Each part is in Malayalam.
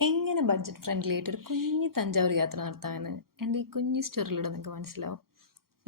എങ്ങനെ ബഡ്ജറ്റ് ഫ്രണ്ട്ലി ആയിട്ട് ഒരു കുഞ്ഞു തഞ്ചാവൂർ യാത്ര നടത്താമെന്ന് എൻ്റെ ഈ കുഞ്ഞു സ്റ്റോറിലൂടെ നിങ്ങൾക്ക് മനസ്സിലാവും.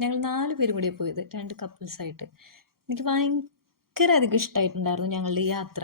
ഞങ്ങൾ 4 പേരും കൂടിയാണ് പോയത്, 2 കപ്പിൾസായിട്ട്. എനിക്ക് ഭയങ്കര അധികം ഇഷ്ടമായിട്ടുണ്ടായിരുന്നു ഞങ്ങളുടെ ഈ യാത്ര.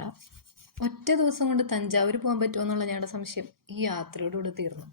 ഒറ്റ ദിവസം കൊണ്ട് തഞ്ചാവൂർ പോകാൻ പറ്റുമോ എന്നുള്ള ഞങ്ങളുടെ സംശയം ഈ യാത്രയോടുകൂടി തീർന്നു.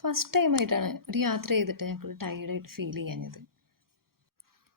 ഫസ്റ്റ് ടൈമായിട്ടാണ് ഒരു യാത്ര ചെയ്തിട്ട് ഞങ്ങൾക്ക് ടയേർഡായിട്ട് ഫീൽ ചെയ്യാഞ്ഞത്.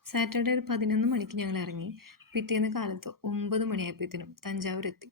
സാറ്റർഡേ ഒരു 11 മണിക്ക് ഞങ്ങൾ ഇറങ്ങി. പിറ്റേന്ന് കാലത്ത് 9 മണിയായപ്പോഴത്തേനും തഞ്ചാവൂർ എത്തി.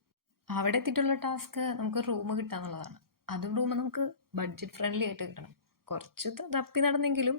അവിടെ എത്തിയിട്ടുള്ള ടാസ്ക് നമുക്ക് റൂം കിട്ടുക എന്നുള്ളതാണ്. അതും റൂം നമുക്ക് ബഡ്ജറ്റ് ഫ്രണ്ട്ലി ആയിട്ട് കിട്ടണം. കുറച്ച് തപ്പി നടന്നെങ്കിലും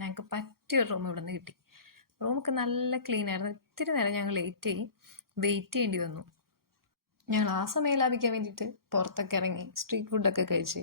ഞങ്ങൾക്ക് പറ്റിയ റൂം ഇവിടെ നിന്ന് കിട്ടി. റൂമൊക്കെ നല്ല ക്ലീൻ ആയിരുന്നു. ഇത്തിരി നേരം ഞങ്ങൾ വെയിറ്റ് ചെയ്യേണ്ടി വന്നു. ഞങ്ങൾ ആ സമയം ലാഭിക്കാൻ വേണ്ടിയിട്ട് പുറത്തൊക്കെ ഇറങ്ങി സ്ട്രീറ്റ് ഫുഡൊക്കെ കഴിച്ച്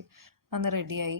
വന്ന് റെഡിയായി.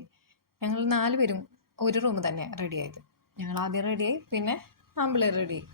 ഞങ്ങൾ 4 പേരും ഒരു റൂം തന്നെയാണ് റെഡിയായത്. ഞങ്ങൾ ആദ്യം റെഡിയായി, പിന്നെ ആമ്പിളേർ റെഡിയായി.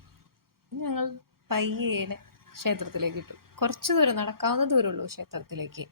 ഞങ്ങൾ പയ്യേനെ ക്ഷേത്രത്തിലേക്ക് ഇട്ടു. കുറച്ച് ദൂരം, നടക്കാവുന്ന ദൂരമുള്ളൂ ക്ഷേത്രത്തിലേക്ക്.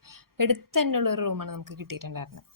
എടുത്ത് തന്നെയുള്ള ഒരു റൂമാണ് നമുക്ക് കിട്ടിയിട്ടുണ്ടായിരുന്നത്.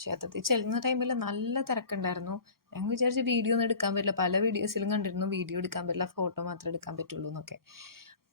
ക്ഷേത്രത്തിൽ ചെല്ലുന്ന ടൈമിൽ നല്ല തിരക്കുണ്ടായിരുന്നു. ഞങ്ങൾ വിചാരിച്ച് വീഡിയോ ഒന്നും എടുക്കാൻ പറ്റില്ല. പല വീഡിയോസിലും കണ്ടിരുന്നു വീഡിയോ എടുക്കാൻ പറ്റില്ല, ഫോട്ടോ മാത്രമേ എടുക്കാൻ പറ്റുള്ളൂ എന്നൊക്കെ.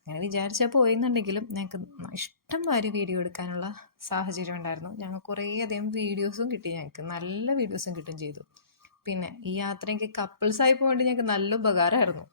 അങ്ങനെ വിചാരിച്ചാൽ പോയെന്നുണ്ടെങ്കിലും ഞങ്ങൾക്ക് ഇഷ്ടംമാതിരി വീഡിയോ എടുക്കാനുള്ള സാഹചര്യം ഉണ്ടായിരുന്നു. ഞങ്ങൾ കുറേ അധികം വീഡിയോസും കിട്ടി. ഞങ്ങൾക്ക് നല്ല വീഡിയോസും കിട്ടും ചെയ്തു. പിന്നെ ഈ യാത്ര എനിക്ക് കപ്പിൾസായി പോകേണ്ടി ഞങ്ങൾക്ക് നല്ല ഉപകാരമായിരുന്നു.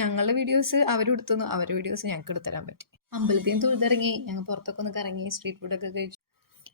ഞങ്ങളുടെ വീഡിയോസ് അവരെടുത്തു, അവരുടെ വീഡിയോസ് ഞങ്ങൾക്ക് എടുത്തരാൻ പറ്റി. അമ്പലത്തിൽ നിന്ന് തൊഴുതിറങ്ങി ഞങ്ങൾ പുറത്തൊക്കെ ഒന്ന് കറങ്ങി സ്ട്രീറ്റ് ഫുഡൊക്കെ കഴിച്ചു.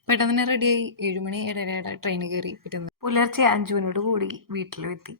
പെട്ടെന്ന് തന്നെ റെഡിയായി. 7 മണി 7:30 ട്രെയിൻ കയറി. പിറ്റേന്ന് പുലർച്ചെ 5 മണിയോട് കൂടി വീട്ടിലെത്തി.